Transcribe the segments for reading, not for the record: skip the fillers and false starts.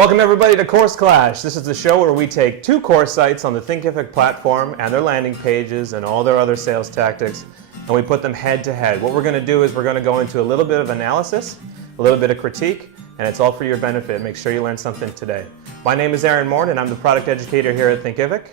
Welcome everybody to Course Clash. This is the show where we take two course sites on the Thinkific platform and their landing pages and all their other sales tactics, and we put them head to head. What we're going to do is we're going to go into a little bit of analysis, a little bit of critique, and it's all for your benefit. Make sure you learn something today. My name is Aaron Morn, and I'm the product educator here at Thinkific.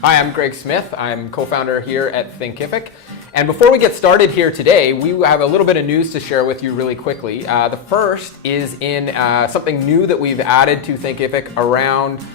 Hi, I'm Greg Smith. I'm co-founder here at Thinkific. And before we get started here today, we have a little bit of news to share with you really quickly. The first is in something new that we've added to Thinkific around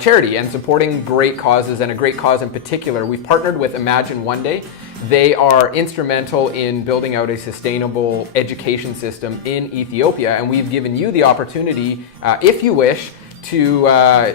charity and supporting great causes, and a great cause in particular. We've partnered with Imagine One Day. They are instrumental in building out a sustainable education system in Ethiopia, and we've given you the opportunity, if you wish, to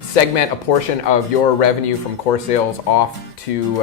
segment a portion of your revenue from course sales off to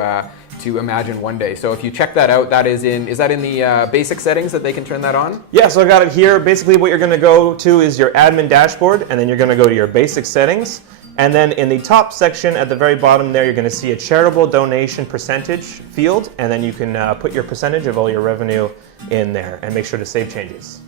Imagine One Day. So if you check that out, is that in the basic settings that they can turn that on? Yeah, so I got it here. Basically what you're going to go to is your admin dashboard, and then you're going to go to your basic settings. And then in the top section at the very bottom there, you're going to see a charitable donation percentage field, and then you can put your percentage of all your revenue in there and make sure to save changes.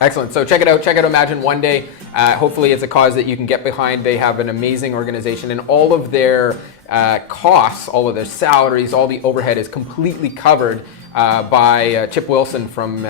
Excellent. So check it out. Check out Imagine One Day. Hopefully it's a cause that you can get behind. They have an amazing organization, and all of their costs, all of their salaries, all the overhead is completely covered by Chip Wilson from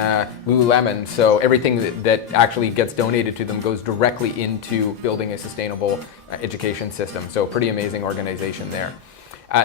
Lululemon. So everything that actually gets donated to them goes directly into building a sustainable education system. So pretty amazing organization there.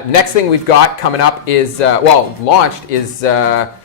Next thing we've got coming up is, launched is a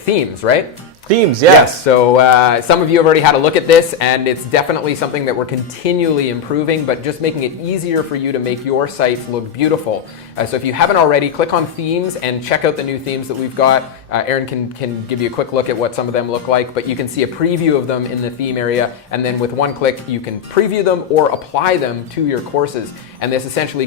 themes, right? Themes, yes. So some of you have already had a look at this, and it's definitely something that we're continually improving, but just making it easier for you to make your sites look beautiful. So if you haven't already, click on themes and check out the new themes that we've got. Aaron can give you a quick look at what some of them look like, but you can see a preview of them in the theme area, and then with one click you can preview them or apply them to your courses. And this essentially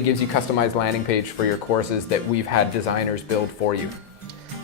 gives you customized landing page for your courses that we've had designers build for you.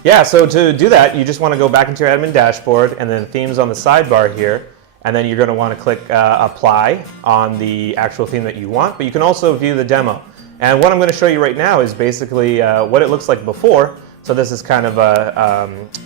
Yeah, so to do that, you just want to go back into your admin dashboard, and then themes on the sidebar here, and then you're going to want to click apply on the actual theme that you want, but you can also view the demo. And what I'm going to show you right now is basically what it looks like before. So this is kind of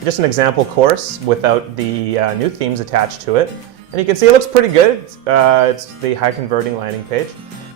just an example course without the new themes attached to it. And you can see it looks pretty good. It's the high converting landing page,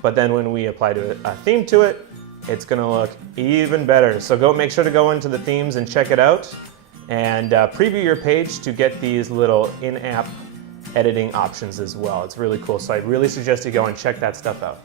but then when we apply a theme to it, it's going to look even better. So make sure to go into the themes and check it out, and preview your page to get these little in-app editing options as well. It's really cool. So I really suggest you go and check that stuff out.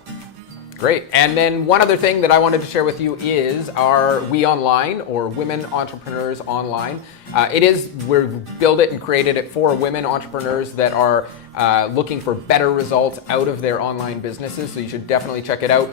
Great. And then one other thing that I wanted to share with you is our We Online, or Women Entrepreneurs Online. We built it and created it for women entrepreneurs that are looking for better results out of their online businesses, so you should definitely check it out.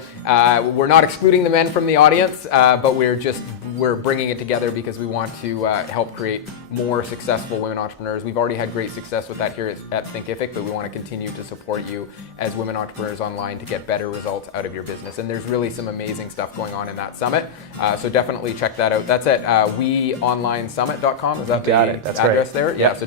We're not excluding the men from the audience, but we're bringing it together because we want to help create more successful women entrepreneurs. We've already had great success with that here at Thinkific, but we want to continue to support you as women entrepreneurs online to get better results out of your business. And there's really some amazing stuff going on in that summit, so definitely check that out. That's at weonlinesummit.com. Is that the address there? Yeah, so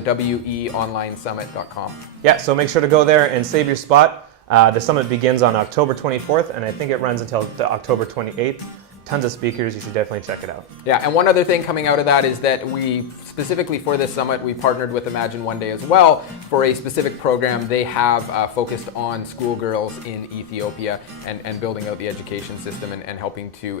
weonlinesummit.com. Yeah, so make sure to go there and save your spot. The summit begins on October 24th, and I think it runs until October 28th. Tons of speakers. You should definitely check it out. Yeah, and one other thing coming out of that is that we, specifically for this summit, we partnered with Imagine One Day as well for a specific program they have focused on schoolgirls in Ethiopia and building out the education system and helping to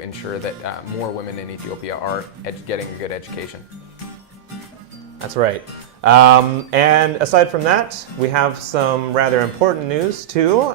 ensure that more women in Ethiopia are getting a good education. That's right. And aside from that, we have some rather important news too.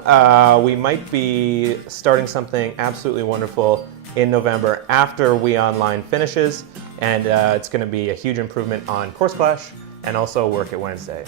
We might be starting something absolutely wonderful in November after We Online finishes, and it's going to be a huge improvement on Course Clash and also Work It Wednesday.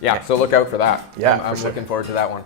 Yeah, so look out for that. Yeah, I'm looking forward to that one.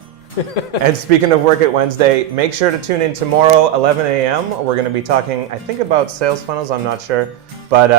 And speaking of Work It Wednesday, make sure to tune in tomorrow, 11 a.m. We're going to be talking, I think, about sales funnels. I'm not sure, but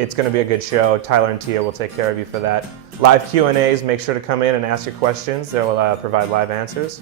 it's going to be a good show. Tyler and Tia will take care of you for that. Live Q&As, make sure to come in and ask your questions. They'll provide live answers.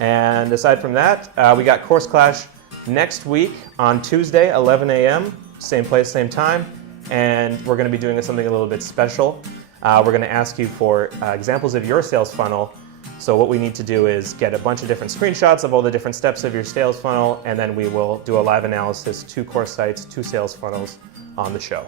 And aside from that, we got Course Clash next week on Tuesday, 11 a.m., same place, same time. And we're going to be doing something a little bit special. We're going to ask you for examples of your sales funnel. So what we need to do is get a bunch of different screenshots of all the different steps of your sales funnel, and then we will do a live analysis, 2 course sites, 2 sales funnels on the show.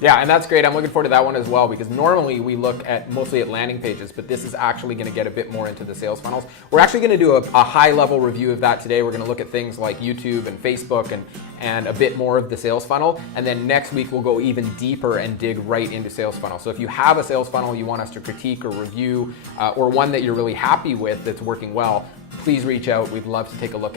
Yeah, and that's great. I'm looking forward to that one as well, because normally we look at mostly at landing pages, but this is actually going to get a bit more into the sales funnels. We're actually going to do a high-level review of that today. We're going to look at things like YouTube and Facebook and a bit more of the sales funnel. And then next week we'll go even deeper and dig right into sales funnel. So if you have a sales funnel you want us to critique or review, or one that you're really happy with that's working well, please reach out. We'd love to take a look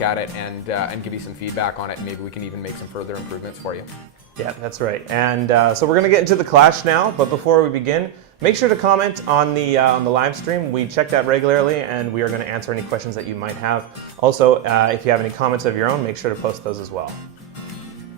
at it and give you some feedback on it. And maybe we can even make some further improvements for you. Yeah, that's right. And so we're going to get into the clash now. But before we begin, make sure to comment on the live stream. We check that regularly, and we are going to answer any questions that you might have. Also, if you have any comments of your own, make sure to post those as well.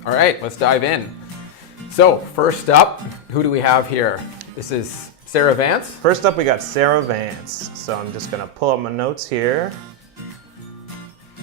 All right, let's dive in. So first up, who do we have here? This is Sarah Vance. First up, we got Sarah Vance. So I'm just going to pull up my notes here.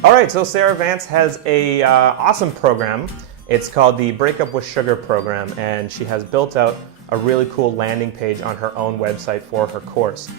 All right, so Sarah Vance has a awesome program. It's called the Breakup with Sugar program, and she has built out a really cool landing page on her own website for her course.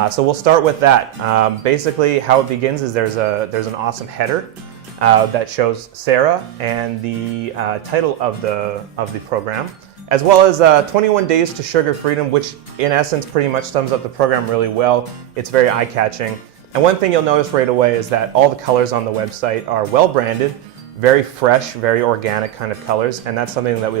So we'll start with that. Basically, how it begins is there's an awesome header that shows Sarah and the title of the program, as well as 21 days to sugar freedom, which in essence pretty much sums up the program really well. It's very eye-catching. And one thing you'll notice right away is that all the colors on the website are well branded, very fresh, very organic kind of colors, and that's something that we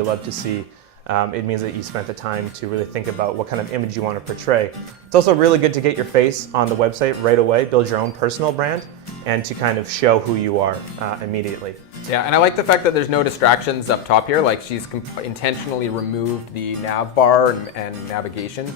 love to see. It means that you spent the time to really think about what kind of image you want to portray. It's also really good to get your face on the website right away, build your own personal brand, and to kind of show who you are immediately. Yeah, and I like the fact that there's no distractions up top here. Like, she's intentionally removed the nav bar and navigation,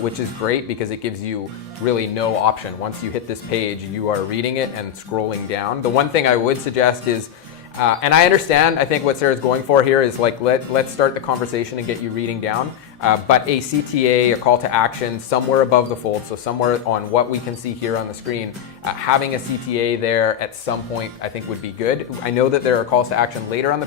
which is great because it gives you really no option. Once you hit this page, you are reading it and scrolling down. The one thing I would suggest is, and I understand, I think what Sarah's going for here is like, let's start the conversation and get you reading down. But a CTA, a call to action, somewhere above the fold, so somewhere on what we can see here on the screen, having a CTA there at some point I think would be good. I know that there are calls to action later on the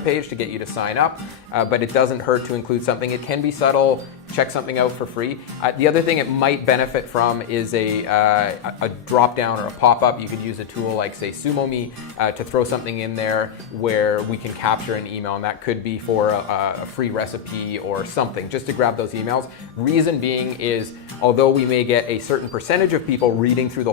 page to get you to sign up, but it doesn't hurt to include something. It can be subtle. Check something out for free. The other thing it might benefit from is a drop down or a pop-up. You could use a tool like, say, SumoMe to throw something in there where we can capture an email, and that could be for a free recipe or something, just to grab those emails. Reason being is, although we may get a certain percentage of people reading through the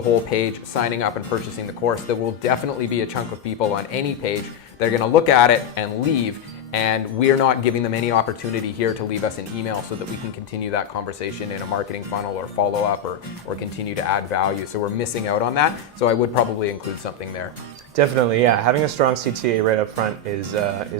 whole page, signing up and purchasing the course, there will definitely be a chunk of people on any page that are going to look at it and leave. And we're not giving them any opportunity here to leave us an email so that we can continue that conversation in a marketing funnel or follow up or continue to add value. So we're missing out on that. So I would probably include something there. Definitely, yeah. Having a strong CTA right up front is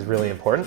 really important.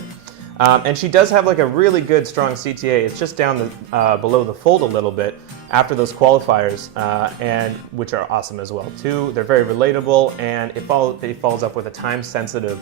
And she does have like a really good strong CTA. It's just down below the fold a little bit after those qualifiers, and which are awesome as well too. They're very relatable, and it follows up with a time-sensitive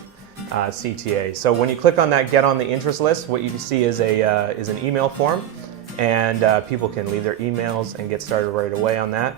CTA. So when you click on that Get on the Interest List, what you see is an email form, and people can leave their emails and get started right away on that.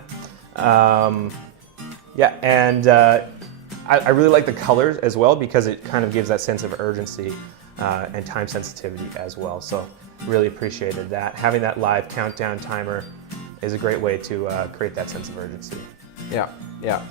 Yeah, and I really like the colors as well because it kind of gives that sense of urgency and time sensitivity as well. So really appreciated that. Having that live countdown timer is a great way to create that sense of urgency. Yeah, yeah.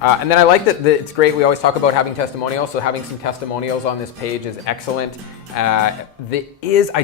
And then I like that it's great. We always talk about having testimonials, so having some testimonials on this page is excellent. I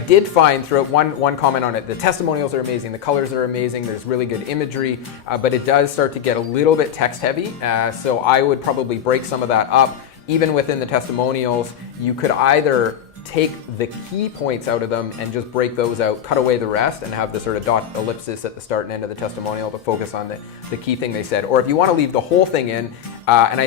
did find throughout one comment on it, the testimonials are amazing, the colors are amazing, there's really good imagery, but it does start to get a little bit text heavy. So I would probably break some of that up. Even within the testimonials, you could either take the key points out of them and just break those out, cut away the rest, and have the sort of dot ellipsis at the start and end of the testimonial to focus on the key thing they said. Or if you want to leave the whole thing in, and I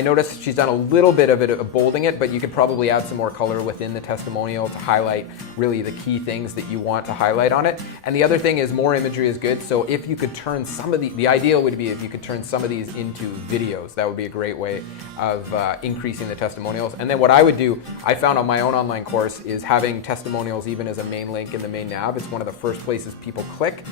noticed she's done a little bit of it of bolding it, but you could probably add some more color within the testimonial to highlight really the key things that you want to highlight on it. And the other thing is more imagery is good. So if you could turn some of the ideal would be if you could turn some of these into videos. That would be a great way of increasing the testimonials. And then what I would do, I found on my own online course, is having testimonials even as a main link in the main nav. It's one of the first places people click,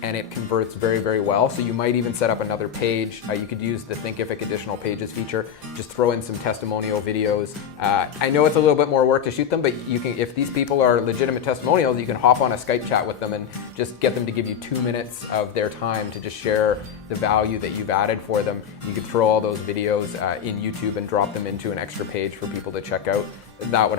and it converts very, very well. So you might even set up another page. You could use the Thinkific additional pages feature, just throw in some testimonial videos. I know it's a little bit more work to shoot them, but you can, if these people are legitimate testimonials, you can hop on a Skype chat with them and just get them to give you 2 minutes of their time to just share the value that you've added for them. You could throw all those videos in YouTube and drop them into an extra page for people to check out. That would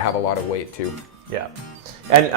have a lot of weight too. Yeah, and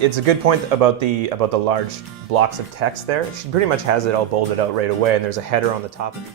it's a good point about the large blocks of text there. She pretty much has it all bolded out right away, and there's a header on the top of it.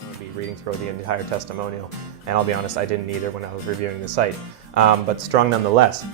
I'm going to be reading through the entire testimonial, and I'll be honest, I didn't either when I was reviewing the site, but strong nonetheless.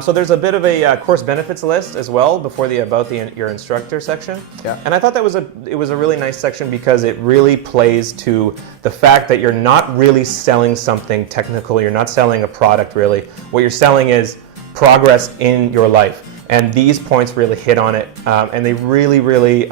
So there's a bit of a course benefits list as well before the about your instructor section. Yeah. And I thought that was it was a really nice section because it really plays to the fact that you're not really selling something technical. You're not selling a product really. What you're selling is progress in your life. And these points really hit on it, and they really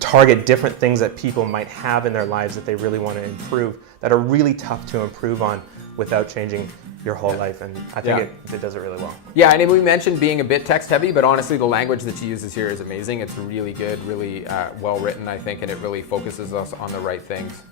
target different things that people might have in their lives that they really want to improve, that are really tough to improve on without changing your whole life, and I think it does it really well. Yeah, and we mentioned being a bit text heavy, but honestly the language that she uses here is amazing. It's really good, really well written, I think, and it really focuses us on the right things.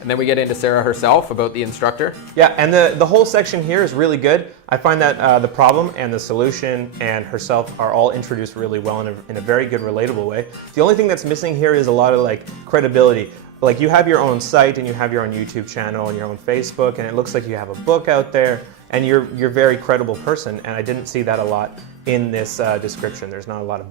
And then we get into Sarah herself about the instructor. Yeah, and the whole section here is really good. I find that the problem and the solution and herself are all introduced really well in a very good, relatable way. The only thing that's missing here is a lot of like credibility. Like you have your own site and you have your own YouTube channel and your own Facebook, and it looks like you have a book out there and you're a very credible person, and I didn't see that a lot in this description. There's not a lot of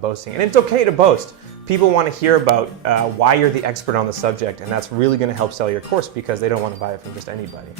boasting, and it's okay to boast. People want to hear about why you're the expert on the subject, and that's really going to help sell your course because they don't want to buy it from just anybody.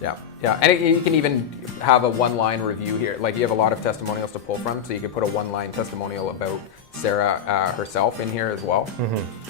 Yeah, yeah, and you can even have a one-line review here. Like you have a lot of testimonials to pull from, so you can put a one-line testimonial about Sarah herself in here as well.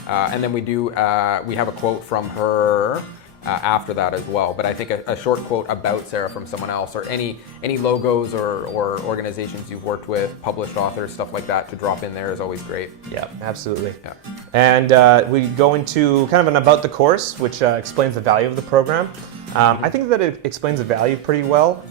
And then we have a quote from her after that as well. But I think a short quote about Sarah from someone else, or any logos or organizations you've worked with, published authors, stuff like that, to drop in there is always great. Yeah, absolutely. Yeah. And we go into kind of an about the course, which explains the value of the program. I think that it explains the value pretty well,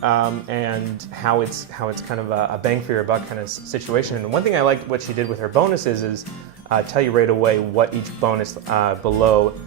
and how it's kind of a bang for your buck kind of situation. And one thing I liked what she did with her bonuses is tell you right away what each bonus below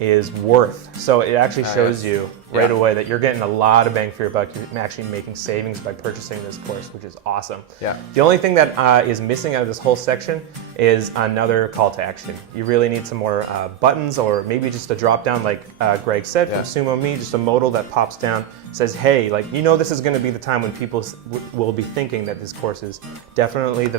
is worth. So it actually shows you right away that you're getting a lot of bang for your buck. You're actually making savings by purchasing this course, which is awesome. Yeah. The only thing that is missing out of this whole section is another call to action. You really need some more buttons, or maybe just a drop down like Greg said from Sumo Me, just a modal that pops down, says, hey, like, you know, this is going to be the time when people will be thinking that this course is definitely the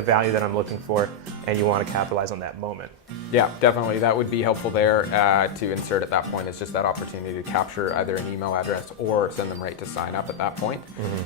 value that I'm looking for, and you want to capitalize on that moment. Yeah, definitely. That would be helpful there to insert at that point. It's just that opportunity to capture either an email address or send them right to sign up at that point.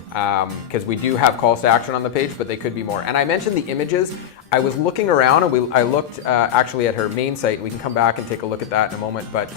Because we do have calls to action on the page, but they could be more. And I mentioned the images. I was looking around, and I looked actually at her main site. We can come back and take a look at that in a moment. But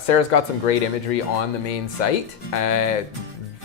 Sarah's got some great imagery on the main site.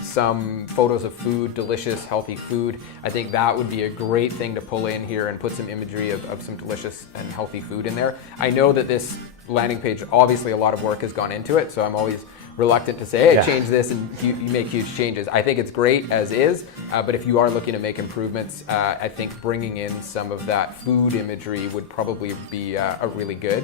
Some photos of food, delicious, healthy food. I think that would be a great thing to pull in here and put some imagery of some delicious and healthy food in there. I know that this landing page, obviously a lot of work has gone into it, so I'm always reluctant to say, hey, change this, and you make huge changes. I think it's great as is, but if you are looking to make improvements, I think bringing in some of that food imagery would probably be a really good.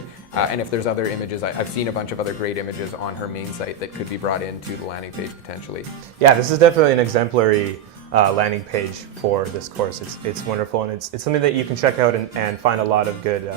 And if there's other images, I've seen a bunch of other great images on her main site that could be brought into the landing page potentially. Yeah, this is definitely an exemplary landing page for this course. It's wonderful, and it's something that you can check out and find a lot of good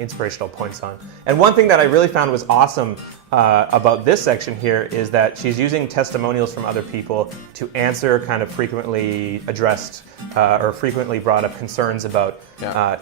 inspirational points on. And one thing that I really found was awesome about this section here is that she's using testimonials from other people to answer kind of frequently addressed or frequently brought up concerns about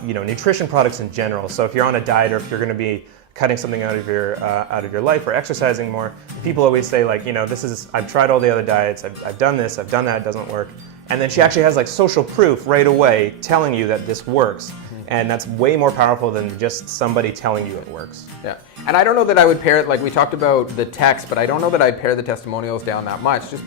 nutrition products in general. So if you're on a diet, or if you're going to be cutting something out of your life, or exercising more, people always say, like, you know, I've tried all the other diets, I've done this, I've done that, it doesn't work. And then she actually has like social proof right away telling you that this works. And that's way more powerful than just somebody telling you it works. Yeah, and I don't know that I would pair it, like we talked about the text, but I don't know that I'd pair the testimonials down that much, just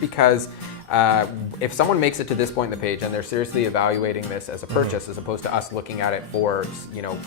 because if someone makes it to this point in the page and they're seriously evaluating this as a purchase, as opposed to us looking at it for,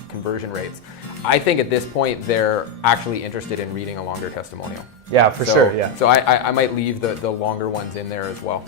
conversion rates, I think at this point they're actually interested in reading a longer testimonial. Yeah, for sure. Yeah. So I might leave the longer ones in there as well.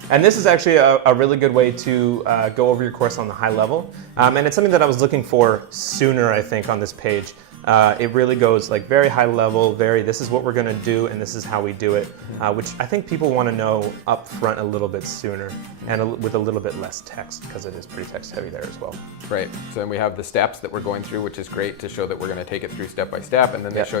And this is actually a really good way to go over your course on the high level. And it's something that I was looking for sooner, I think, on this page. It really goes like very high level, this is what we're going to do and this is how we do it, which I think people want to know up front a little bit sooner and with a little bit less text, because it is pretty text heavy there as well. Right. So then we have the steps that we're going through, which is great to show that we're going to take it through step by step, and then they show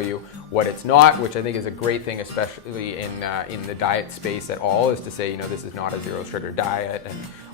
you what it's not, which I think is a great thing, especially in the diet space at all, is to say, you know, this is not a zero sugar diet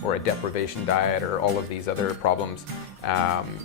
or a deprivation diet or all of these other problems,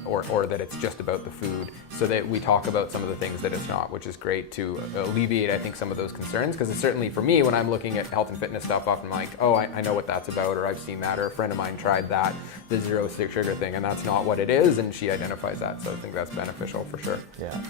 or that it's just about the food, so that we talk about some of the things that it's not, which is great to alleviate, I think, some of those concerns, because it's certainly for me, when I'm looking at health and fitness stuff, often I'm like, oh, I know what that's about, or I've seen that, or a friend of mine tried that, the zero sugar thing, and that's not what it is, and she identifies that, so I think that's beneficial for sure. Yeah.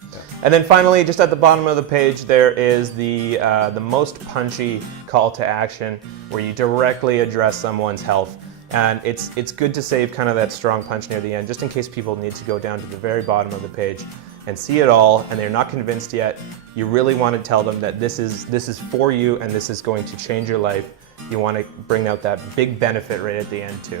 And then finally, just at the bottom of the page, there is the most punchy call to action, where you directly address someone's health. And it's good to save kind of that strong punch near the end, just in case people need to go down to the very bottom of the page and see it all, and they're not convinced yet. You really want to tell them that this is for you, and this is going to change your life. You want to bring out that big benefit right at the end too.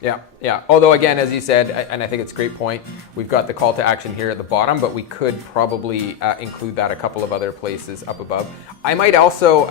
Yeah. Although again, as you said, and I think it's a great point, we've got the call to action here at the bottom, but we could probably include that a couple of other places up above. I might also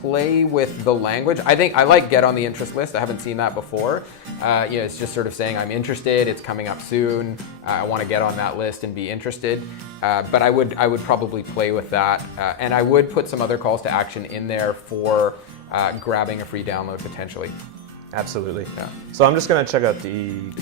play with the language. I think I like get on the interest list. I haven't seen that before. It's just sort of saying I'm interested, it's coming up soon, I want to get on that list and be interested. But I would probably play with that, and I would put some other calls to action in there for grabbing a free download potentially. Absolutely. Yeah. So I'm just going to check out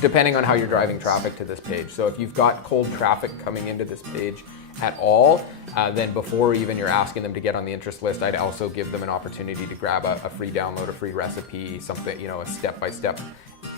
depending on how you're driving traffic to this page. So if you've got cold traffic coming into this page at all, then before even you're asking them to get on the interest list, I'd also give them an opportunity to grab a free download, a free recipe, something, a step-by-step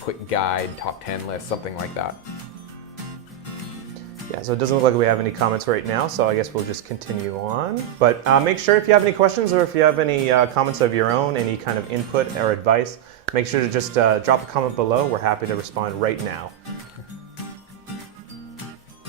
quick guide, top 10 list, something like that. Yeah, so it doesn't look like we have any comments right now, so I guess we'll just continue on. But make sure if you have any questions, or if you have any comments of your own, any kind of input or advice, make sure to just drop a comment below. We're happy to respond right now.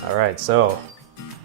All right, so.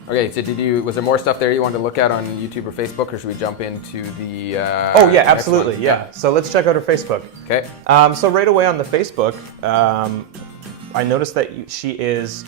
Okay, so was there more stuff there you wanted to look at on YouTube or Facebook, or should we jump into the oh yeah, absolutely, yeah. So let's check out her Facebook. Okay. So right away on the Facebook, I noticed that she is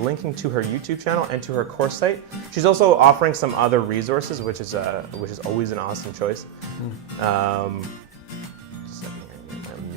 linking to her YouTube channel and to her course site. She's also offering some other resources, which is always an awesome choice.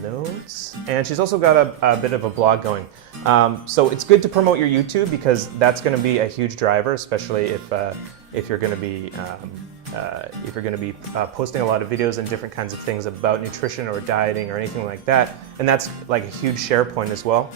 Notes, and she's also got a bit of a blog going. So it's good to promote your YouTube, because that's going to be a huge driver, especially if you're going to be posting a lot of videos and different kinds of things about nutrition or dieting or anything like that. And that's like a huge share point as well.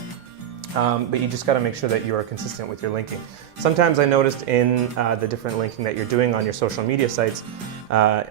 But you just got to make sure that you are consistent with your linking. Sometimes I noticed in the different linking that you're doing on your social media sites,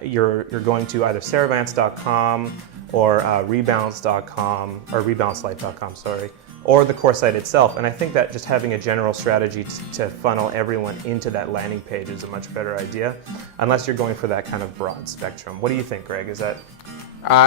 you're going to either sarahvance.com or rebalance.com, or rebalancelife.com, sorry, or the course site itself. And I think that just having a general strategy to funnel everyone into that landing page is a much better idea, unless you're going for that kind of broad spectrum. What do you think, Greg? Is that?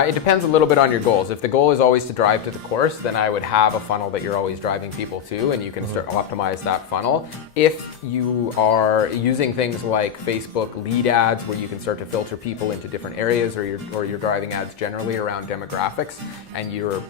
It depends a little bit on your goals. If the goal is always to drive to the course, then I would have a funnel that you're always driving people to, and you can start optimize that funnel. If you are using things like Facebook lead ads, where you can start to filter people into different areas, or you're driving ads generally around demographics, and you're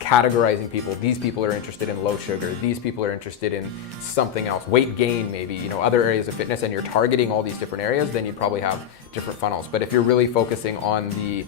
categorizing people. These people are interested in low sugar. These people are interested in something else, weight gain maybe, other areas of fitness, and you're targeting all these different areas, then you'd probably have different funnels. But if you're really focusing on the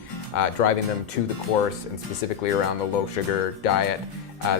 driving them to the course, and specifically around the low sugar diet,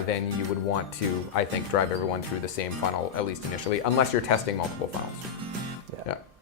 then you would want to, I think, drive everyone through the same funnel, at least initially, unless you're testing multiple funnels.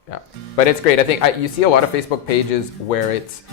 Yeah. But it's great. I think you see a lot of Facebook pages where it's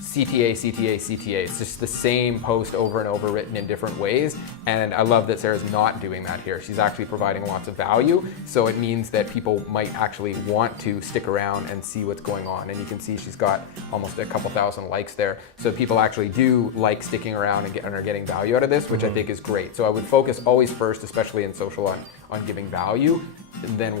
CTA, CTA, CTA. It's just the same post over and over, written in different ways. And I love that Sarah's not doing that here. She's actually providing lots of value. So it means that people might actually want to stick around and see what's going on. And you can see she's got almost a couple thousand likes there. So people actually do like sticking around and are getting value out of this, which I think is great. So I would focus always first, especially in social, on giving value, and then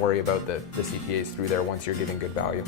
worry about the CTAs through there once you're giving good value.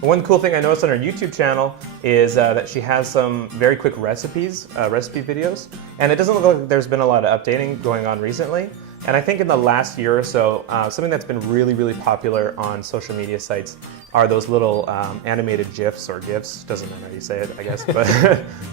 One cool thing I noticed on her YouTube channel is that she has some very quick recipe videos, and it doesn't look like there's been a lot of updating going on recently. And I think in the last year or so, something that's been really, really popular on social media sites are those little animated GIFs or GIFs, doesn't matter how you say it, I guess, but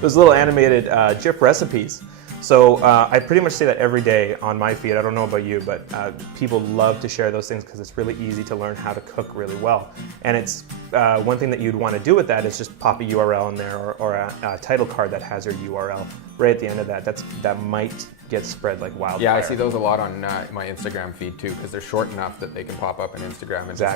those little animated GIF recipes. So I pretty much see that every day on my feed. I don't know about you, but people love to share those things because it's really easy to learn how to cook really well. And it's one thing that you'd want to do with that is just pop a URL in there or a title card that has your URL right at the end of that. That might get spread like wildfire. Yeah, I see those a lot on my Instagram feed too, because they're short enough that they can pop up on Instagram and just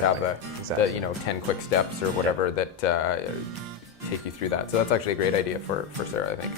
have the 10 quick steps or whatever that take you through that. So that's actually a great idea for Sarah, I think.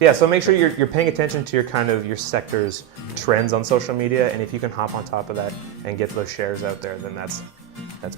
Yeah, so make sure you're paying attention to your sector's trends on social media, and if you can hop on top of that and get those shares out there, then that's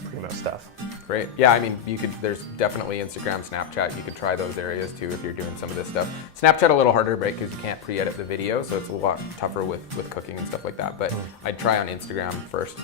primo stuff. Great. Yeah, I mean, there's definitely Instagram, Snapchat. You could try those areas too if you're doing some of this stuff. Snapchat a little harder, right, because you can't pre-edit the video, so it's a lot tougher with cooking and stuff like that. But I'd try on Instagram first.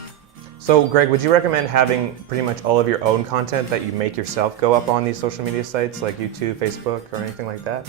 So, Greg, would you recommend having pretty much all of your own content that you make yourself go up on these social media sites like YouTube, Facebook, or anything like that?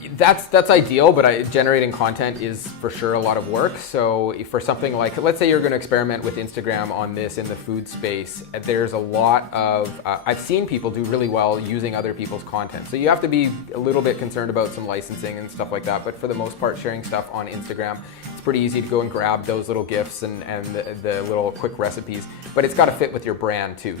That's ideal, but generating content is for sure a lot of work. So for something like, let's say you're going to experiment with Instagram on this in the food space, there's a lot of, I've seen people do really well using other people's content. So you have to be a little bit concerned about some licensing and stuff like that. But for the most part, sharing stuff on Instagram, it's pretty easy to go and grab those little GIFs and the little quick recipes, but it's got to fit with your brand too.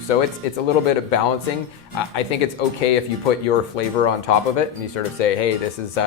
So it's a little bit of balancing. I think it's okay if you put your flavor on top of it and you sort of say, hey, this is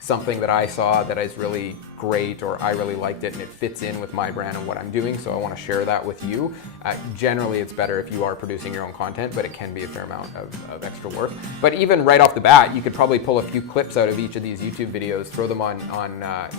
something that I saw that is really great, or I really liked it and it fits in with my brand and what I'm doing, so I want to share that with you. Generally, it's better if you are producing your own content, but it can be a fair amount of extra work. But even right off the bat, you could probably pull a few clips out of each of these YouTube videos, throw them on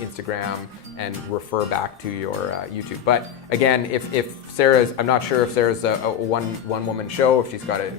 Instagram, and refer back to your YouTube. But again, if Sarah's, I'm not sure if Sarah's a one-woman show, if she's got a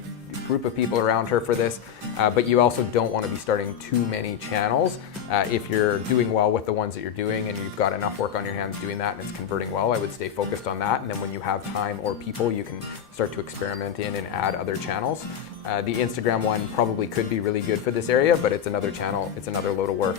group of people around her for this, but you also don't want to be starting too many channels. If you're doing well with the ones that you're doing and you've got enough work on your hands doing that and it's converting well, I would stay focused on that. And then when you have time or people, you can start to experiment in and add other channels. The Instagram one probably could be really good for this area, but it's another channel, it's another load of work,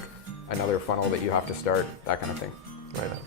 another funnel that you have to start, that kind of thing. Right on.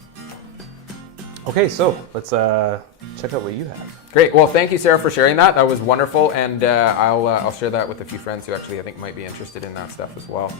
Okay, so let's check out what you have. Great. Well, thank you, Sarah, for sharing that. That was wonderful, and I'll share that with a few friends who actually I think might be interested in that stuff as well.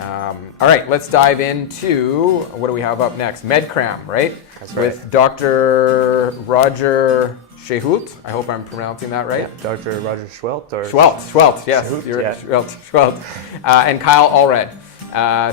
All right, let's dive into what do we have up next? Cram, right? That's right. With Dr. Roger Schehult. I hope I'm pronouncing that right. Yeah, Dr. Roger Schwelt. Schwelt, yes. Schwelt. And Kyle Allred.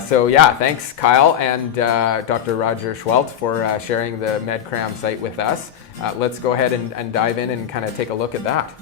So yeah, thanks Kyle and Dr. Roger Schwelt for sharing the Cram site with us. Let's go ahead and dive in and kind of take a look at that.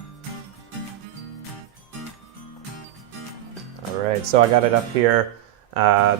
All right, so I got it up here.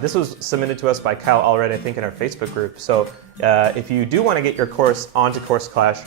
This was submitted to us by Kyle Allred, I think, in our Facebook group. So if you do want to get your course onto Course Clash,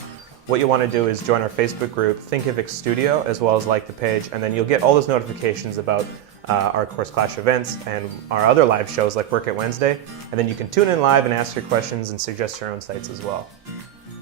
what you want to do is join our Facebook group, Thinkific Studio, as well as like the page, and then you'll get all those notifications about our Course Clash events and our other live shows like Work It Wednesday, and then you can tune in live and ask your questions and suggest your own sites as well.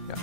Yeah.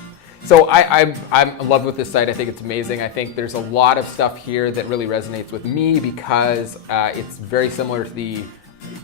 So I'm in love with this site. I think it's amazing. I think there's a lot of stuff here that really resonates with me because it's very similar to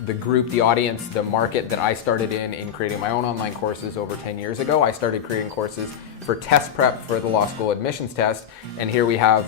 the group, the audience, the market that I started in creating my own online courses over 10 years ago. I started creating courses for test prep for the law school admissions test, and here we have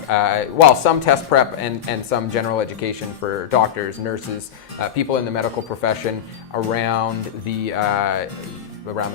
some test prep and some general education for doctors, nurses, people in the medical profession around the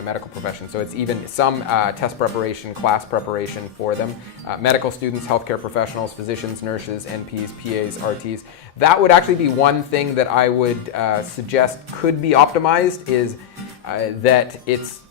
medical profession. So it's even some test preparation, class preparation for them. Medical students, healthcare professionals, physicians, nurses, NPs, PAs, RTs. That would actually be one thing that I would suggest could be optimized, is that it's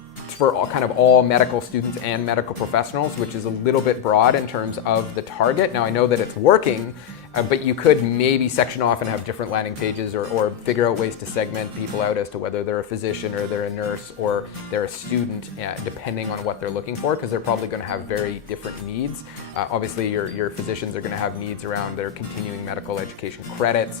for all medical students and medical professionals, which is a little bit broad in terms of the target. Now I know that it's working, but you could maybe section off and have different landing pages or figure out ways to segment people out as to whether they're a physician or they're a nurse or they're a student, depending on what they're looking for, because they're probably going to have very different needs. Obviously, your physicians are going to have needs around their continuing medical education credits.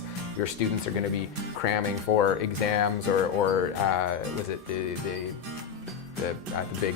Your students are going to be cramming for exams or was it the big,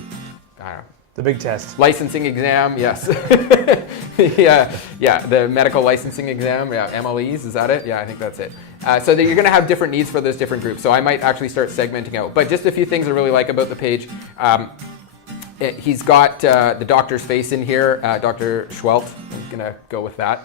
I don't know. The big test. Licensing exam, yes. yeah, the medical licensing exam, MLEs, is that it? Yeah, I think that's it. So that you're gonna have different needs for those different groups. So I might actually start segmenting out. But just a few things I really like about the page. He's got the doctor's face in here, Dr. Schwelt. I'm gonna go with that.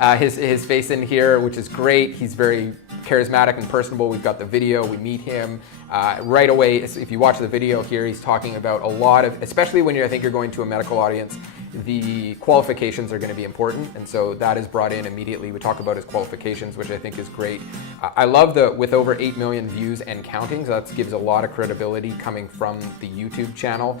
His face in here, which is great. He's very charismatic and personable. We've got the video. We meet him right away. If you watch the video here, he's talking about a lot of, especially when I think you're going to a medical audience, the qualifications are going to be important, and so that is brought in immediately. We talk about his qualifications, which I think is great. I love with over 8 million views and counting, so that gives a lot of credibility coming from the YouTube channel.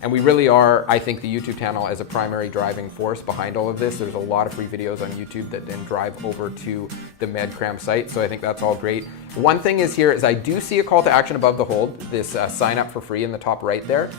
And we really are, I think, the YouTube channel as a primary driving force behind all of this. There's a lot of free videos on YouTube that then drive over to the Cram site, so I think that's all great. One thing is here is I do see a call to action above the hold, this sign up for free in the top right there.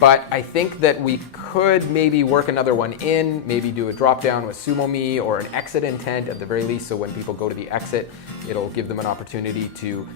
But I think that we could maybe work another one in, maybe do a drop down with SumoMe or an exit intent at the very least, so when people go to the exit, it'll give them an opportunity to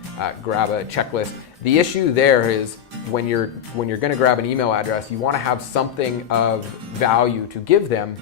grab a checklist. The issue there is when you're going to grab an email address, you want to have something of value to give them,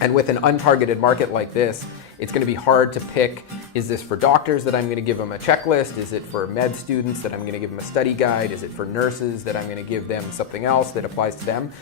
and with an untargeted market like this, it's going to be hard to pick, is this for doctors that I'm going to give them a checklist? Is it for med students that I'm going to give them a study guide? Is it for nurses that I'm going to give them something else that applies to them?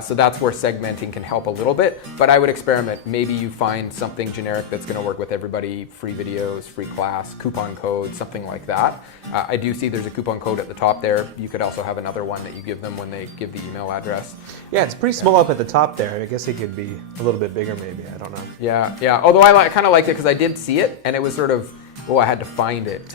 So that's where segmenting can help a little bit, but I would experiment. Maybe you find something generic that's going to work with everybody, free videos, free class, coupon code, something like that. I do see there's a coupon code at the top there. You could also have another one that you give them when they give the email address. Yeah, it's pretty small up at the top there. I guess it could be a little bit bigger maybe, I don't know. Yeah. Although I kind of liked it because I did see it and it was sort of, I had to find it.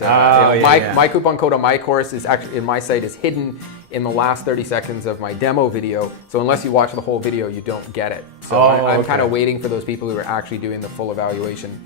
My coupon code on my course is actually in my site is hidden in the last 30 seconds of my demo video. So unless you watch the whole video, you don't get it. So I'm kind of waiting for those people who are actually doing the full evaluation.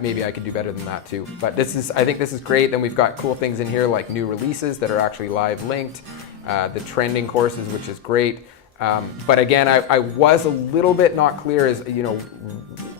Maybe I could do better than that too. But I think this is great. Then we've got cool things in here like new releases that are actually live linked, the trending courses, which is great. But again, I was a little bit not clear as,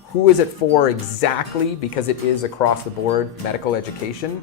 who is it for exactly, because it is across the board medical education.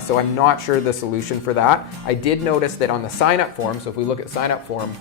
So I'm not sure the solution for that. I did notice that on the sign up form, so if we look at sign up form,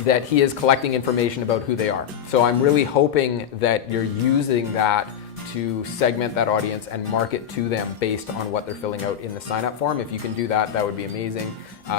that he is collecting information about who they are. So I'm really hoping that you're using that to segment that audience and market to them based on what they're filling out in the sign-up form. If you can do that, that would be amazing.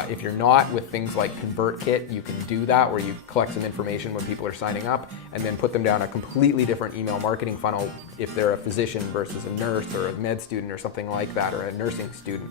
If you're not, with things like ConvertKit, you can do that where you collect some information when people are signing up and then put them down a completely different email marketing funnel if they're a physician versus a nurse or a med student or something like that, or a nursing student.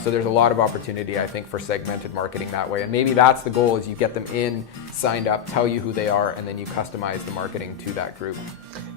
So there's a lot of opportunity, I think, for segmented marketing that way. And maybe that's the goal, is you get them in, signed up, tell you who they are, and then you customize the marketing to that group.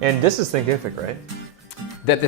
And this is Thinkific, right? That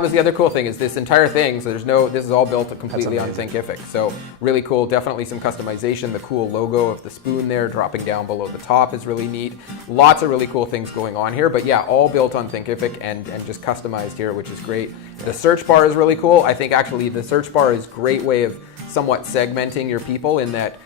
was the other cool thing, is this entire thing, so this is all built completely on Thinkific. So really cool, definitely some customization. The cool logo of the spoon there dropping down below the top is really neat. Lots of really cool things going on here, but yeah, all built on Thinkific and just customized here, which is great. The search bar is really cool. I think actually the search bar is a great way of somewhat segmenting your people, in that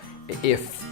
if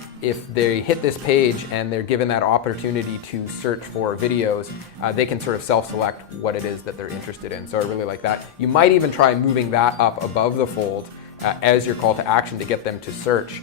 they hit this page and they're given that opportunity to search for videos, they can sort of self-select what it is that they're interested in. So I really like that. You might even try moving that up above the fold as your call to action to get them to search.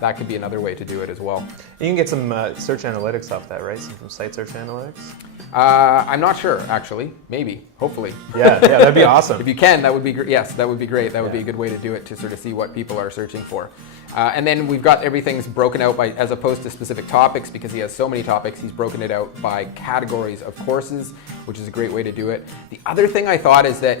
That could be another way to do it as well. You can get some search analytics off that, right? Some from site search analytics? I'm not sure, actually. Maybe, hopefully. Yeah, that'd be awesome. If you can, that would be great. Yes, that would be great. That would be a good way to do it, to sort of see what people are searching for. And then we've got everything's broken out by, as opposed to specific topics, because he has so many topics, he's broken it out by categories of courses, which is a great way to do it. The other thing I thought is that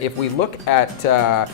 if we look at, I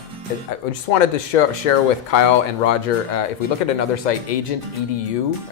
just wanted to share with Kyle and Roger, if we look at another site, agentedu.com,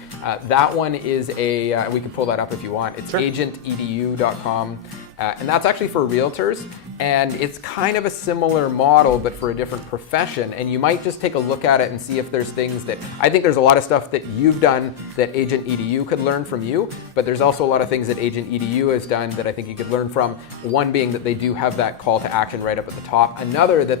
that one is we can pull that up if you want. It's agentedu.com. And that's actually for realtors, and it's kind of a similar model but for a different profession. And you might just take a look at it and see if there's things that, I think there's a lot of stuff that you've done that Agent EDU could learn from you, but there's also a lot of things that Agent EDU has done that I think you could learn from. One being that they do have that call to action right up at the top. Another, that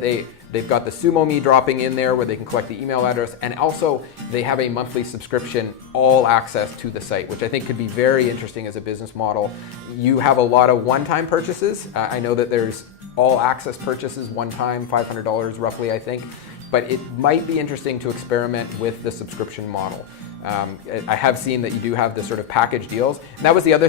they've got the SumoMe dropping in there where they can collect the email address, and also they have a monthly subscription, all access to the site, which I think could be very interesting as a business model. You have a lot of one-time purchases. I know that there's all access purchases, one time, $500 roughly, I think, but it might be interesting to experiment with the subscription model. I have seen that you do have this sort of package deals. And that was the other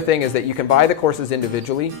thing, is that you can buy the courses individually,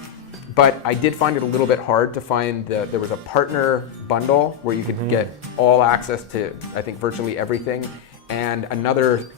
but I did find it a little bit hard to find there was a partner bundle where you could get all access to, I think, virtually everything, and another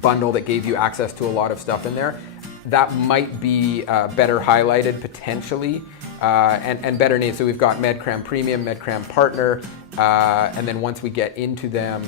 bundle that gave you access to a lot of stuff in there, that might be better highlighted potentially and better named. So we've got MedCram Premium, MedCram Partner, and then once we get into them,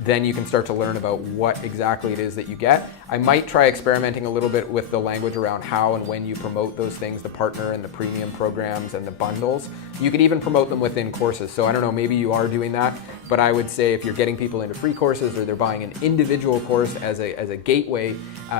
then you can start to learn about what exactly it is that you get. I might try experimenting a little bit with the language around how and when you promote those things, the partner and the premium programs and the bundles. You could even promote them within courses. So I don't know, maybe you are doing that, but I would say if you're getting people into free courses or they're buying an individual course as a gateway,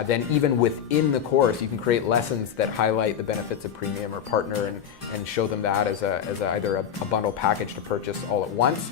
then even within the course, you can create lessons that highlight the benefits of premium or partner and show them that as either a bundle package to purchase all at once,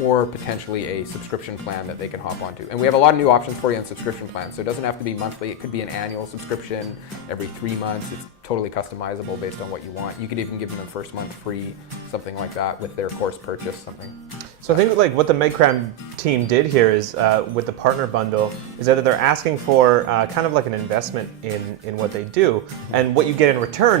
or potentially a subscription plan that they can hop onto. And we have a lot of new options for you on subscription plans. So it doesn't have to be monthly. It could be an annual subscription every 3 months. It's totally customizable based on what you want. You could even give them the first month free, something like that with their course purchase, something. So I think like what the MedCram team did here is with the partner bundle is that they're asking for kind of like an investment in what they do. And what you get in return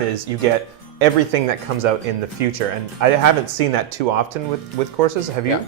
is you get everything that comes out in the future. And I haven't seen that too often with courses. Have you?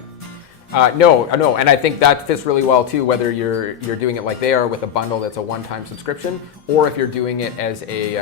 No, and I think that fits really well too, whether you're doing it like they are with a bundle that's a one-time subscription, or if you're doing it as a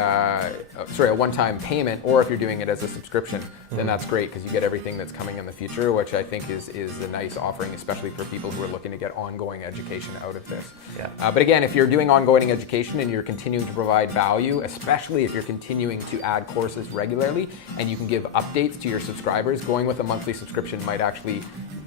one-time payment, or if you're doing it as a subscription, then that's great because you get everything that's coming in the future, which I think is a nice offering, especially for people who are looking to get ongoing education out of this. Yeah. But again, if you're doing ongoing education and you're continuing to provide value, especially if you're continuing to add courses regularly and you can give updates to your subscribers, going with a monthly subscription might actually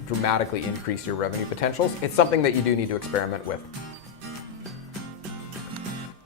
dramatically increase your revenue potentials. It's something that you do need to experiment with.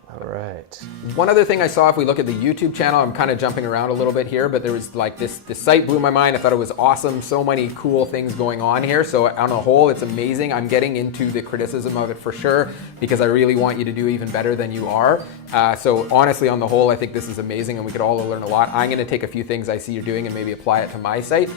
All right. One other thing I saw, if we look at the YouTube channel, I'm kind of jumping around a little bit here, but there was like this site blew my mind. I thought it was awesome. So many cool things going on here. So on a whole, it's amazing. I'm getting into the criticism of it for sure, because I really want you to do even better than you are. So honestly, on the whole, I think this is amazing and we could all learn a lot. I'm going to take a few things I see you're doing and maybe apply it to my site.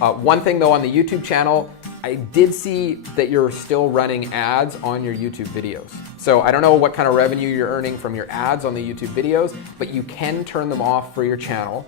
One thing though, on the YouTube channel, I did see that you're still running ads on your YouTube videos. So I don't know what kind of revenue you're earning from your ads on the YouTube videos, but you can turn them off for your channel.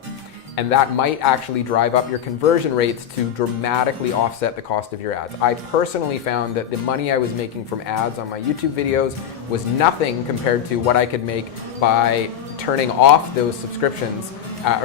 And that might actually drive up your conversion rates to dramatically offset the cost of your ads. I personally found that the money I was making from ads on my YouTube videos was nothing compared to what I could make by turning off those subscriptions,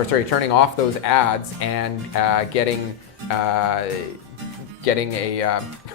turning off those ads and getting a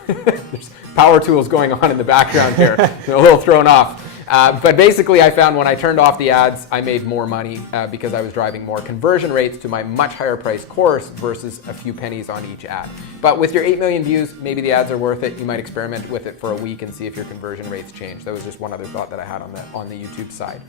there's power tools going on in the background here. A little thrown off. But basically, I found when I turned off the ads, I made more money because I was driving more conversion rates to my much higher priced course versus a few pennies on each ad. But with your 8 million views, maybe the ads are worth it. You might experiment with it for a week and see if your conversion rates change. That was just one other thought that I had on the YouTube side.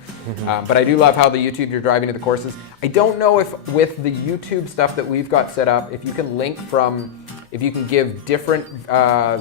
But I do love how the YouTube you're driving to the courses. I don't know if with the YouTube stuff that we've got set up, if you can if you can give different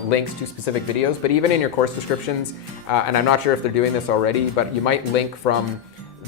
links to specific videos, but even in your course descriptions, and I'm not sure if they're doing this already, but you might link from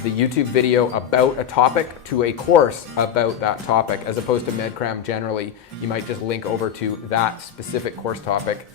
the YouTube video about a topic to a course about that topic, as opposed to MedCram generally. You might just link over to that specific course topic.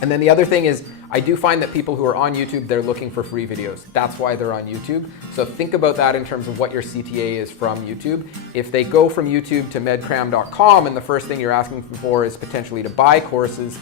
And then the other thing is, I do find that people who are on YouTube, they're looking for free videos. That's why they're on YouTube. So think about that in terms of what your CTA is from YouTube. If they go from YouTube to medcram.com and the first thing you're asking for is potentially to buy courses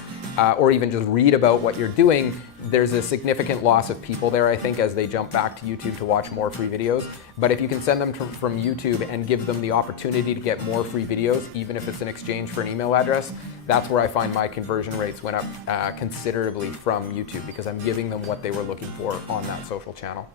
or even just read about what you're doing, there's a significant loss of people there, I think, as they jump back to YouTube to watch more free videos. But if you can send them from YouTube and give them the opportunity to get more free videos, even if it's in exchange for an email address, that's where I find my conversion rates went up considerably from YouTube, because I'm giving them what they were looking for on that social channel.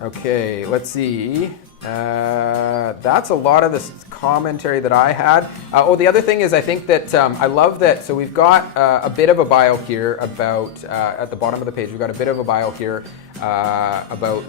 Okay, let's see. That's a lot of the commentary that I had. The other thing is, I think that I love that. So we've got a bit of a bio here about, at the bottom of the page, we've got a bit of a bio here about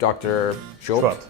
Dr. Schwalt.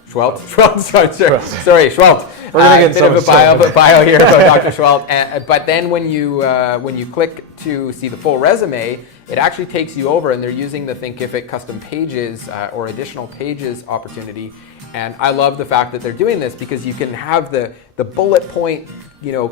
Sorry, Schwalt. We're going to get a bit of a bio here about Dr. Schwalt. But then when you click to see the full resume, it actually takes you over, and they're using the Thinkific custom pages or additional pages opportunity. And I love the fact that they're doing this, because you can have the bullet point,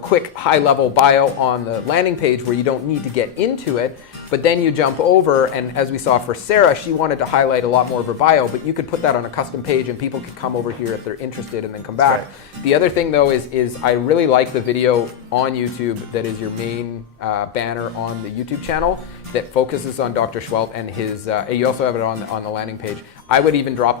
quick high level bio on the landing page where you don't need to get into it. But then you jump over, and as we saw for Sarah, she wanted to highlight a lot more of her bio, but you could put that on a custom page and people could come over here if they're interested and then come back. Right. The other thing though is I really like the video on YouTube that is your main banner on the YouTube channel that focuses on Dr. Schwelt and his, you also have it on the landing page. I would even drop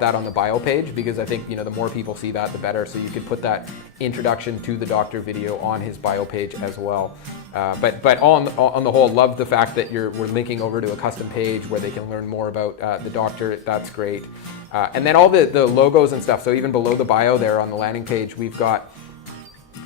that on the bio page because I think, the more people see that, the better. So you could put that introduction to the doctor video on his bio page as well. But on the whole, love the fact that we're linking over to a custom page where they can learn more about the doctor. That's great. And then all the logos and stuff. So even below the bio there on the landing page, we've got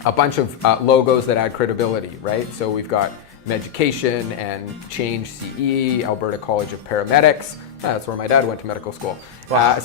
a bunch of logos that add credibility, right? So we've got Meducation and Change CE, Alberta College of Paramedics. That's where my dad went to medical school. Wow.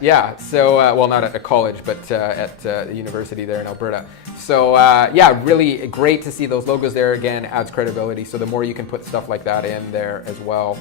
Yeah, so, well, not at a college, but at the university there in Alberta. So, yeah, really great to see those logos there again, adds credibility. So the more you can put stuff like that in there as well.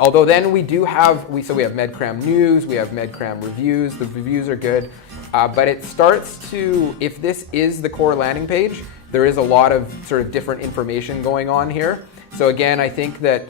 Although then we do have, we have MedCram News, we have MedCram Reviews. The reviews are good, but it starts to, if this is the core landing page, there is a lot of sort of different information going on here. So again, I think that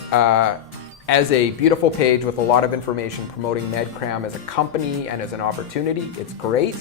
as a beautiful page with a lot of information promoting MedCram as a company and as an opportunity, it's great.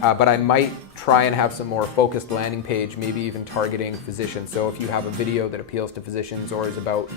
But I might try and have some more focused landing page, maybe even targeting physicians. So if you have a video that appeals to physicians or is about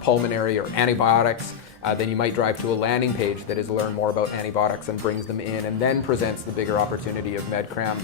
pulmonary or antibiotics, then you might drive to a landing page that is learn more about antibiotics and brings them in and then presents the bigger opportunity of MedCram.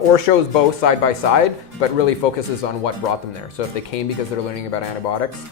Or shows both side by side, but really focuses on what brought them there. So if they came because they're learning about antibiotics,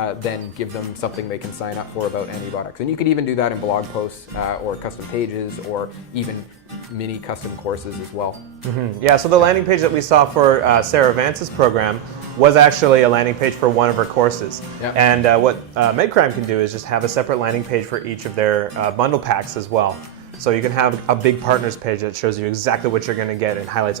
then give them something they can sign up for about antibiotics. And you could even do that in blog posts or custom pages or even mini custom courses as well. Mm-hmm. Yeah, so the landing page that we saw for Sarah Vance's program was actually a landing page for one of her courses. Yep. And what MedCram can do is just have a separate landing page for each of their bundle packs as well. So you can have a big partners page that shows you exactly what you're going to get and highlights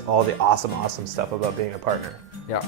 all the awesome stuff about being a partner. Yeah,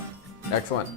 excellent.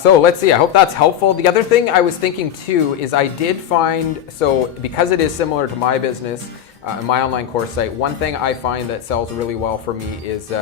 So let's see, I hope that's helpful. The other thing I was thinking too is I did find, so because it is similar to my business, my online course site, one thing I find that sells really well for me is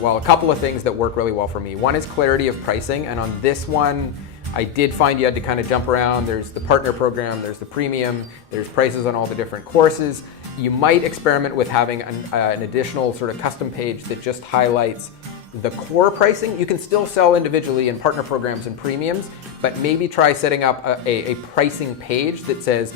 well, a couple of things that work really well for me. One is clarity of pricing, and on this one, I did find you had to kind of jump around. There's the partner program, there's the premium, there's prices on all the different courses. You might experiment with having an additional sort of custom page that just highlights the core pricing. You can still sell individually in partner programs and premiums, but maybe try setting up a pricing page that says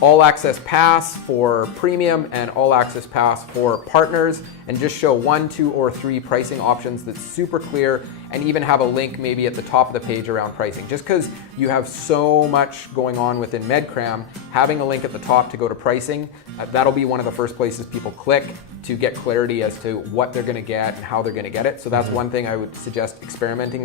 all access pass for premium and all access pass for partners, and just show 1, 2, or 3 pricing options that's super clear, and even have a link maybe at the top of the page around pricing. Just because you have so much going on within MedCram, having a link at the top to go to pricing, that'll be one of the first places people click to get clarity as to what they're going to get and how they're going to get it. So that's one thing I would suggest experimenting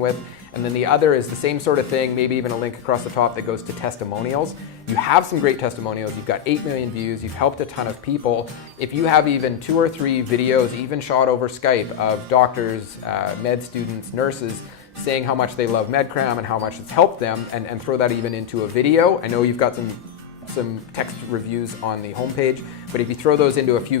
with. And then the other is the same sort of thing, maybe even a link across the top that goes to testimonials. You have some great testimonials. You've got 8 million views. You've helped a ton of people. If you have even 2 or 3 videos, even shot over Skype, of doctors, med students, nurses, saying how much they love MedCram and how much it's helped them, and throw that even into a video. I know you've got some text reviews on the homepage, but if you throw those into a few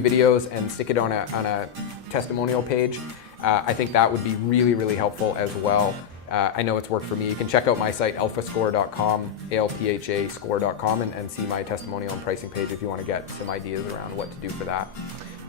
videos and stick it on a testimonial page, I think that would be really, really helpful as well. I know it's worked for me. You can check out my site, alphascore.com, ALPHA score.com, and see my testimonial and pricing page if you want to get some ideas around what to do for that.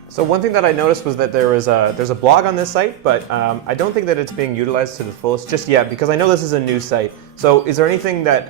So one thing that I noticed was that there's a blog on this site, but I don't think that it's being utilized to the fullest just yet, because I know this is a new site. So is there anything that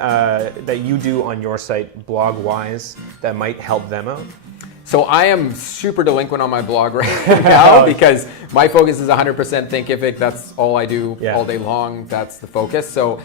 that you do on your site blog-wise that might help them out? So I am super delinquent on my blog right now because my focus is 100% Thinkific. That's all I do all day long. That's the focus. So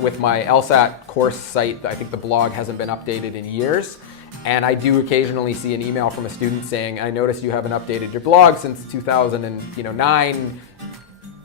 with my LSAT course site, I think the blog hasn't been updated in years. And I do occasionally see an email from a student saying, I noticed you haven't updated your blog since 2009.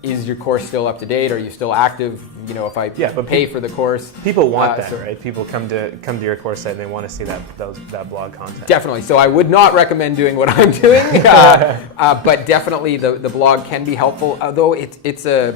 Is your course still up to date? Are you still active? You know, if I pay for the course. People want that, right? People come to your course site and they want to see that blog content. Definitely. So I would not recommend doing what I'm doing, but definitely the blog can be helpful. Although it's a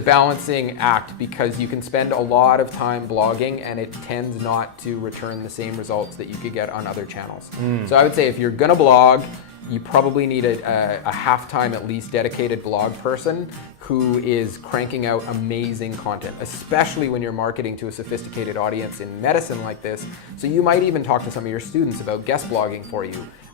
balancing act, because you can spend a lot of time blogging and it tends not to return the same results that you could get on other channels. So I would say if you're gonna blog, you probably need a half-time at least dedicated blog person who is cranking out amazing content, especially when you're marketing to a sophisticated audience in medicine like this. So you might even talk to some of your students about guest blogging for you,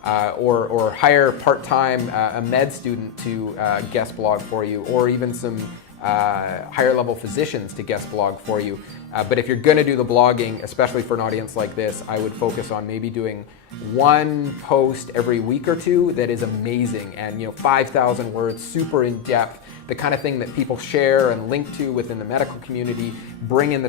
or hire part-time a med student to guest blog for you, or even some higher level physicians to guest blog for you. But if you're going to do the blogging, especially for an audience like this, I would focus on maybe doing one post every week or two that is amazing and 5,000 words, super in depth, the kind of thing that people share and link to within the medical community, bring in the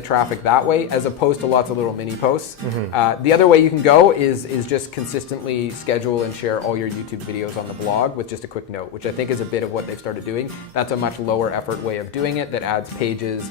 traffic that way, as opposed to lots of little mini posts. The other way you can go is just consistently schedule and share all your YouTube videos on the blog with just a quick note, which I think is a bit of what they've started doing. That's a much lower effort way of doing it that adds pages.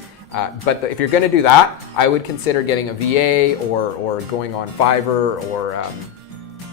But if you're going to do that, I would consider getting a VA or going on Fiverr or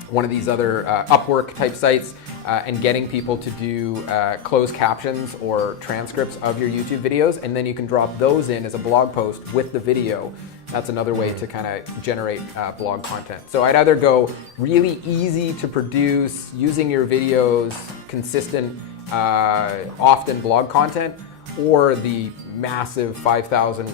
one of these other Upwork type sites and getting people to do closed captions or transcripts of your YouTube videos, and then you can drop those in as a blog post with the video. That's another way to kind of generate blog content. So I'd either go really easy to produce, using your videos, consistent, often blog content, or the massive 5,000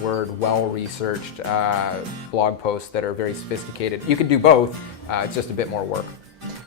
word, well-researched blog posts that are very sophisticated. You can do both, it's just a bit more work.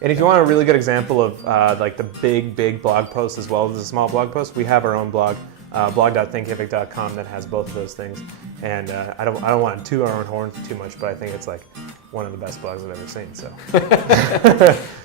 And if you want a really good example of like the big blog post as well as the small blog post, we have our own blog, blog.thinkific.com, that has both of those things. And I don't want to toot our own horn too much, but I think it's like one of the best blogs I've ever seen. So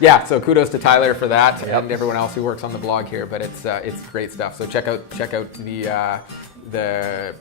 yeah, so kudos to Tyler for that, and everyone else who works on the blog here. But it's great stuff. So check out the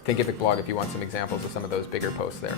Thinkific blog if you want some examples of some of those bigger posts there.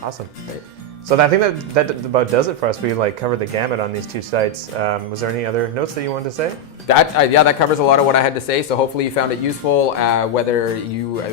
Awesome. Great. So I think that about does it for us. We covered the gamut on these two sites. Was there any other notes that you wanted to say? That covers a lot of what I had to say. So hopefully you found it useful. Whether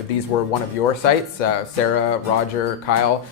these were one of your sites, Sarah, Roger, Kyle,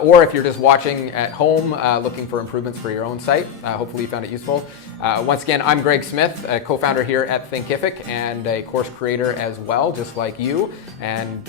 or if you're just watching at home looking for improvements for your own site, hopefully you found it useful. Once again, I'm Greg Smith, a co-founder here at Thinkific and a course creator as well, just like you. And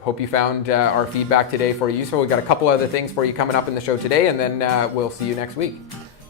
hope you found our feedback today for you useful. We've got a couple other things for you coming up in the show today, and then we'll see you next week.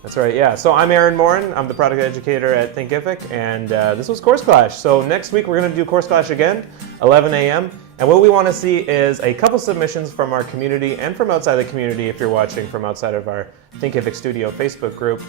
That's right, yeah. So I'm Aaron Morin. I'm the product educator at Thinkific, and this was Course Clash. So next week we're going to do Course Clash again, 11 a.m. And what we want to see is a couple submissions from our community and from outside the community if you're watching from outside of our Thinkific Studio Facebook group.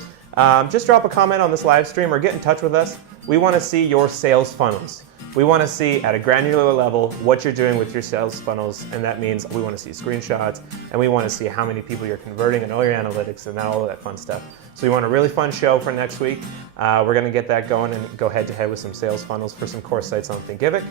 Just drop a comment on this live stream or get in touch with us. We want to see your sales funnels. We want to see at a granular level what you're doing with your sales funnels, and that means we want to see screenshots, and we want to see how many people you're converting and all your analytics and all of that fun stuff. So we want a really fun show for next week. We're going to get that going and go head to head with some sales funnels for some course sites on Thinkific.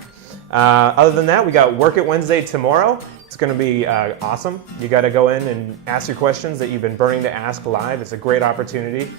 Other than that, we got Work It Wednesday tomorrow. It's going to be awesome. You got to go in and ask your questions that you've been burning to ask live. It's a great opportunity.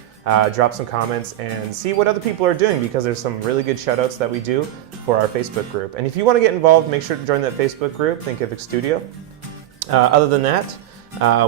Drop some comments and see what other people are doing, because there's some really good shoutouts that we do for our Facebook group. And if you want to get involved, make sure to join that Facebook group, Thinkific Studio. Other than that,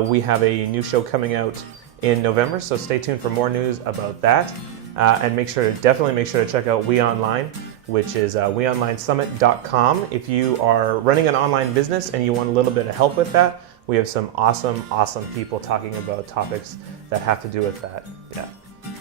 we have a new show coming out in November, so stay tuned for more news about that. And definitely make sure to check out We Online, which is weonlinesummit.com. If you are running an online business and you want a little bit of help with that, we have some awesome people talking about topics that have to do with that. Yeah.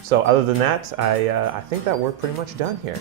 So other than that, I think that we're pretty much done here.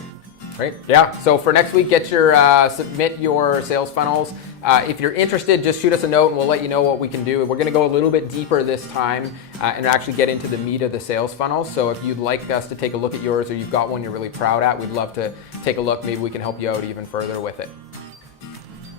Great. Yeah. So for next week, submit your sales funnels. If you're interested, just shoot us a note and we'll let you know what we can do. We're going to go a little bit deeper this time and actually get into the meat of the sales funnels. So if you'd like us to take a look at yours, or you've got one you're really proud at, we'd love to take a look. Maybe we can help you out even further with it.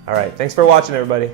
All right. Thanks for watching, everybody.